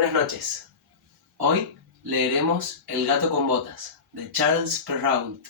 Buenas noches. Hoy leeremos El gato con botas, de Charles Perrault.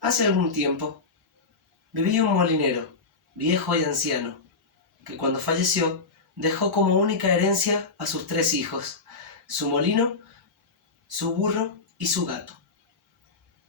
Hace algún tiempo vivía un molinero, viejo y anciano, que cuando falleció dejó como única herencia a sus 3 hijos, su molino, su burro y su gato.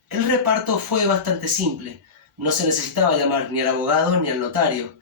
El reparto fue bastante simple, no se necesitaba llamar ni al abogado ni al notario,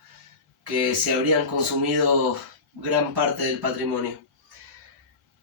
que se habrían consumido gran parte del patrimonio.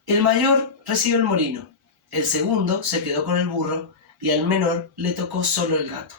El mayor recibió el molino, el segundo se quedó con el burro y al menor le tocó solo el gato.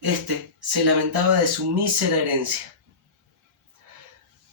Este se lamentaba de su mísera herencia.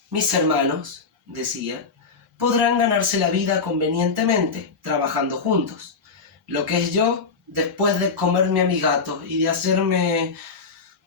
Mis hermanos, decía, podrán ganarse la vida convenientemente, trabajando juntos. Lo que es yo, después de comerme a mi gato y de hacerme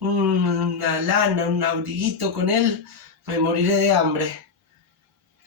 una lana, un abriguito con él, me moriré de hambre.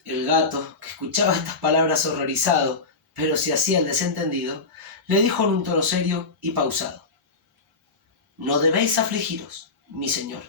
El gato, que escuchaba estas palabras horrorizado, pero se hacía el desentendido, le dijo en un tono serio y pausado: No debéis afligiros, mi señor.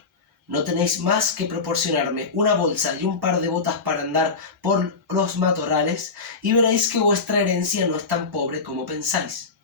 No tenéis más que proporcionarme una bolsa y un par de botas para andar por los matorrales y veréis que vuestra herencia no es tan pobre como pensáis.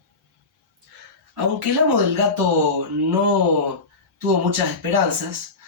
Aunque el amo del gato no tuvo muchas esperanzas,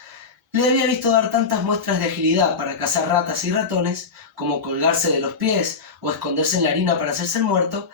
le había visto dar tantas muestras de agilidad para cazar ratas y ratones, como colgarse de los pies o esconderse en la harina para hacerse el muerto,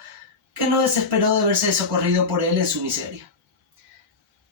que no desesperó de verse socorrido por él en su miseria.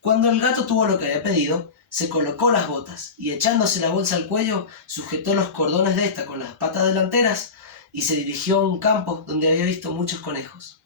Cuando el gato tuvo lo que había pedido, se colocó las botas y, echándose la bolsa al cuello, sujetó los cordones de esta con las patas delanteras y se dirigió a un campo donde había visto muchos conejos.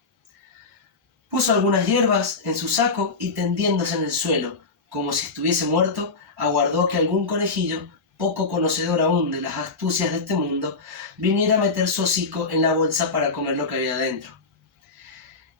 Puso algunas hierbas en su saco y, tendiéndose en el suelo, como si estuviese muerto, aguardó que algún conejillo, poco conocedor aún de las astucias de este mundo, viniera a meter su hocico en la bolsa para comer lo que había dentro.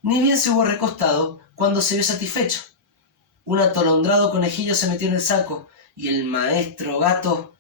Ni bien se hubo recostado cuando se vio satisfecho. Un atolondrado conejillo se metió en el saco y el maestro gato,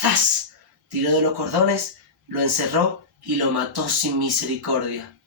¡zas!, tiró de los cordones, lo encerró y lo mató sin misericordia.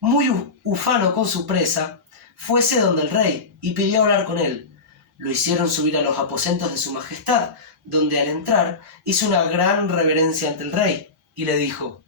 Muy ufano con su presa, fuese donde el rey y pidió hablar con él. Lo hicieron subir a los aposentos de su majestad, donde al entrar hizo una gran reverencia ante el rey y le dijo: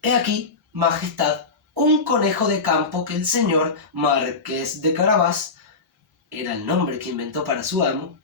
He aquí, majestad, un conejo de campo que el señor Marqués de Carabás, era el nombre que inventó para su amo,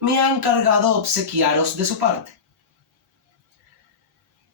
me ha encargado obsequiaros de su parte.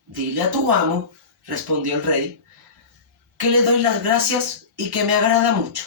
Dile a tu amo, respondió el rey, que le doy las gracias y que me agrada mucho.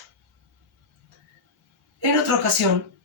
En otra ocasión,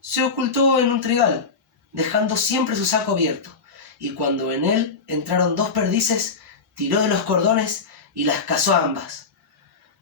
se ocultó en un trigal, dejando siempre su saco abierto, y cuando en él entraron 2 perdices, tiró de los cordones y las cazó a ambas.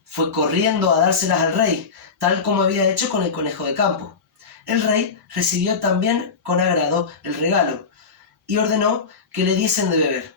Fue corriendo a dárselas al rey, tal como había hecho con el conejo de campo. El rey recibió también con agrado el regalo, y ordenó que le diesen de beber.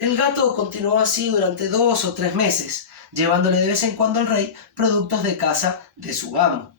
El gato continuó así durante 2 o 3 meses, llevándole de vez en cuando al rey productos de caza de su amo.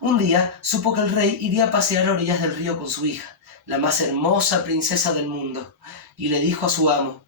Un día supo que el rey iría a pasear a orillas del río con su hija, la más hermosa princesa del mundo, y le dijo a su amo: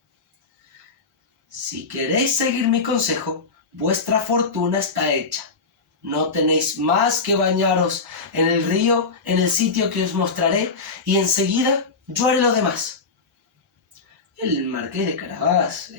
Si queréis seguir mi consejo, vuestra fortuna está hecha. No tenéis más que bañaros en el río, en el sitio que os mostraré, y enseguida yo haré lo demás. El marqués de Carabás,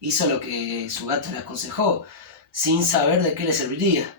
hizo lo que su gato le aconsejó, sin saber de qué le serviría.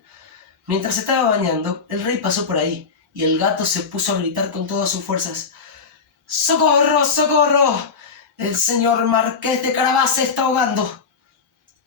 Mientras estaba bañando, el rey pasó por ahí, y el gato se puso a gritar con todas sus fuerzas: ¡Socorro, socorro! ¡El señor Marqués de Carabás se está ahogando!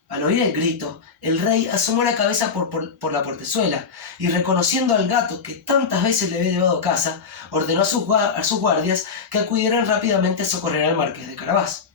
Al oír el grito, el rey asomó la cabeza por la portezuela y, reconociendo al gato que tantas veces le había llevado a casa, ordenó a sus guardias que acudieran rápidamente a socorrer al Marqués de Carabás.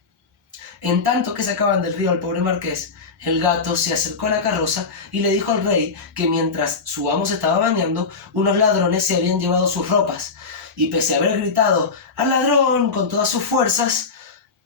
En tanto que sacaban del río al pobre marqués, el gato se acercó a la carroza y le dijo al rey que mientras su amo se estaba bañando, unos ladrones se habían llevado sus ropas, y pese a haber gritado ¡al ladrón! Con todas sus fuerzas,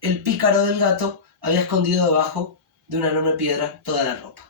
el pícaro del gato había escondido debajo de una enorme piedra toda la ropa.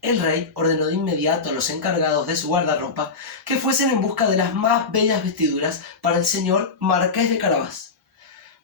El rey ordenó de inmediato a los encargados de su guardarropa que fuesen en busca de las más bellas vestiduras para el señor Marqués de Carabás.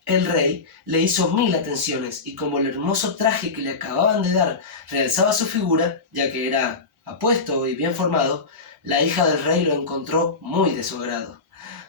El rey le hizo 1000 atenciones, y como el hermoso traje que le acababan de dar realzaba su figura, ya que era apuesto y bien formado, La hija del rey lo encontró muy de su agrado.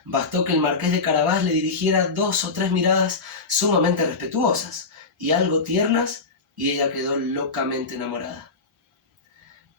Bastó que el marqués de Carabás le dirigiera 2 o 3 miradas sumamente respetuosas y algo tiernas, y ella quedó locamente enamorada.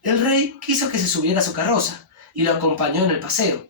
El rey quiso que se subiera a su carroza y lo acompañó en el paseo.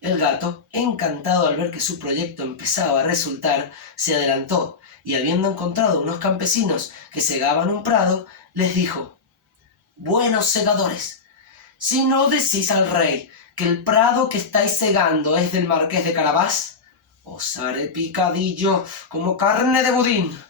El gato, encantado al ver que su proyecto empezaba a resultar, se adelantó y, habiendo encontrado unos campesinos que segaban un prado, les dijo: «Buenos segadores, si no decís al rey que el prado que estáis segando es del marqués de Carabás, os haré picadillo como carne de budín».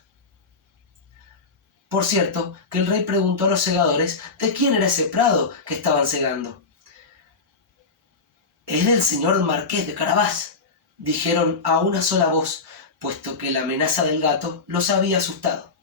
Por cierto, que el rey preguntó a los segadores de quién era ese prado que estaban segando. «Es del señor marqués de Carabás», dijeron a una sola voz, puesto que la amenaza del gato los había asustado.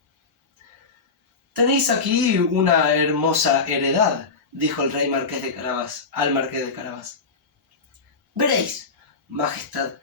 «Tenéis aquí una hermosa heredad», dijo el rey marqués de Carabás al marqués de Carabás. «Veréis, majestad,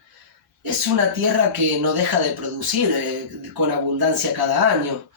es una tierra que no deja de producir con abundancia cada año».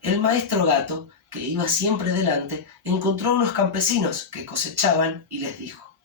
El maestro gato, que iba siempre delante, encontró a unos campesinos que cosechaban y les dijo: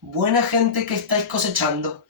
«Buena gente que estáis cosechando,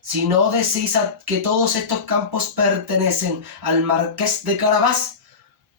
si no decís que todos estos campos pertenecen al marqués de Carabás,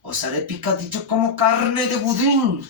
os haré picadillo como carne de budín».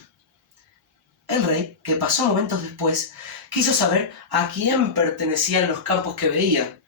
El rey, que pasó momentos después, quiso saber a quién pertenecían los campos que veía.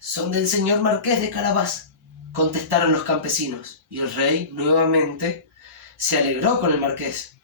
«Son del señor marqués de Carabás», contestaron los campesinos, y el rey, nuevamente, se alegró con el marqués.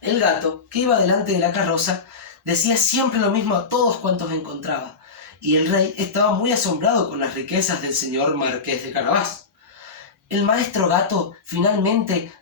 El gato, que iba delante de la carroza, decía siempre lo mismo a todos cuantos encontraba, y el rey estaba muy asombrado con las riquezas del señor marqués de Carabás. El maestro gato finalmente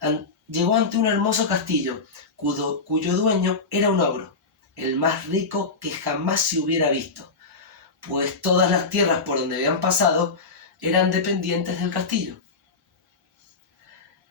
llegó ante un hermoso castillo, cuyo dueño era un ogro, el más rico que jamás se hubiera visto, pues todas las tierras por donde habían pasado eran dependientes del castillo.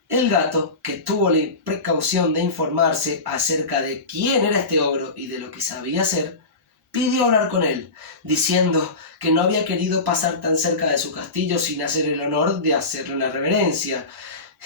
El gato, que tuvo la precaución de informarse acerca de quién era este ogro y de lo que sabía hacer, pidió hablar con él, diciendo que no había querido pasar tan cerca de su castillo sin hacer el honor de hacerle una reverencia.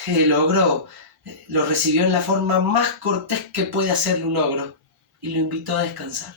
El ogro lo recibió en la forma más cortés que puede hacerle un ogro y lo invitó a descansar.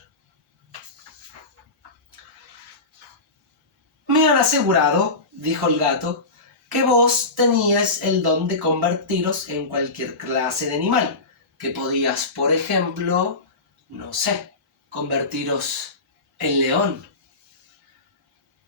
«Me han asegurado», dijo el gato, «que vos tenías el don de convertiros en cualquier clase de animal, que podías, por ejemplo, no sé, convertiros en león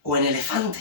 o en elefante».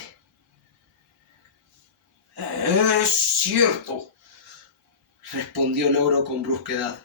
«Es cierto», respondió el ogro con brusquedad,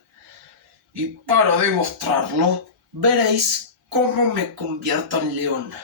«y para demostrarlo, veréis cómo me convierto en león».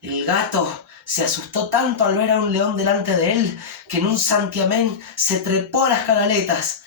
El gato se asustó tanto al ver a un león delante de él que en un santiamén se trepó a las canaletas.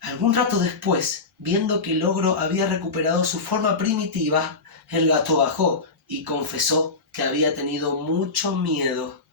Algún rato después, viendo que el ogro había recuperado su forma primitiva, el gato bajó y confesó que había tenido mucho miedo.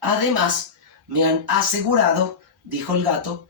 «Además, me han asegurado», dijo el gato,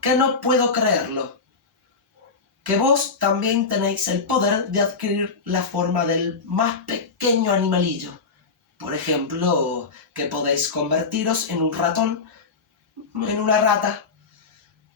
«que no puedo creerlo, que vos también tenéis el poder de adquirir la forma del más pequeño animalillo. Por ejemplo, que podéis convertiros en un ratón, en una rata.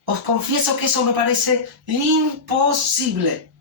Os confieso que eso me parece imposible».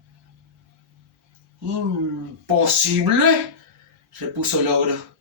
«¿Imposible?», repuso el ogro.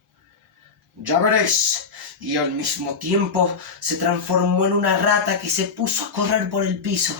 «Ya veréis». Y al mismo tiempo se transformó en una rata que se puso a correr por el piso.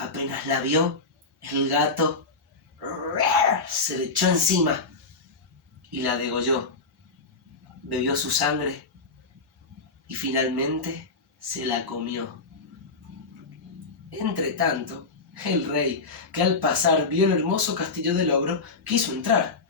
Apenas la vio, el gato se le echó encima y la degolló. Bebió su sangre y finalmente se la comió. Entretanto, el rey, que al pasar vio el hermoso castillo del ogro, quiso entrar.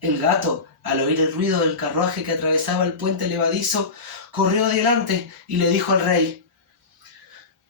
El gato, al oír el ruido del carruaje que atravesaba el puente levadizo, corrió adelante y le dijo al rey: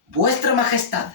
«Vuestra Majestad,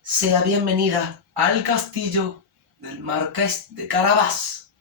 sea bienvenida al castillo del marqués de Carabás».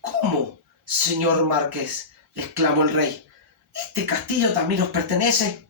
«¿Cómo, señor marqués?», exclamó el rey. «¿Este castillo también os pertenece?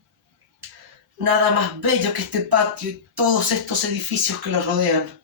Nada más bello que este patio y todos estos edificios que lo rodean.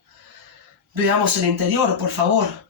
Veamos el interior, por favor».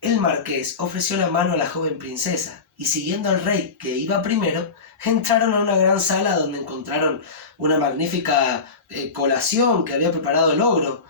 El marqués ofreció la mano a la joven princesa y, siguiendo al rey, que iba primero, entraron a una gran sala donde encontraron una magnífica colación que había preparado el ogro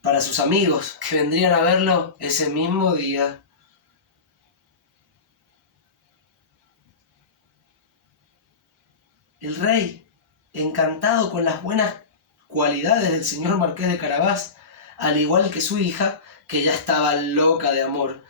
para sus amigos, que vendrían a verlo ese mismo día. El rey, encantado con las buenas cualidades del señor marqués de Carabás, al igual que su hija, que ya estaba loca de amor,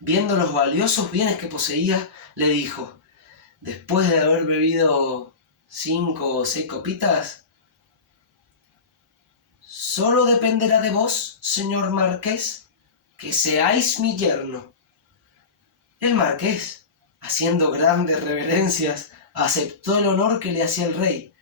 viendo los valiosos bienes que poseía, le dijo, después de haber bebido 5 o 6 copitas, solo dependerá de vos, señor marqués, que seáis mi yerno. El marqués, haciendo grandes reverencias, aceptó el honor que le hacía el rey,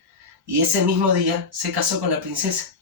y ese mismo día se casó con la princesa.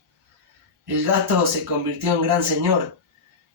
El gato se convirtió en gran señor,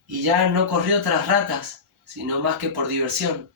y ya no corrió tras ratas, sino más que por diversión.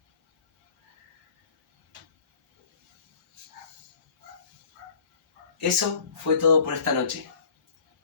Eso fue todo por esta noche.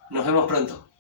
Nos vemos pronto.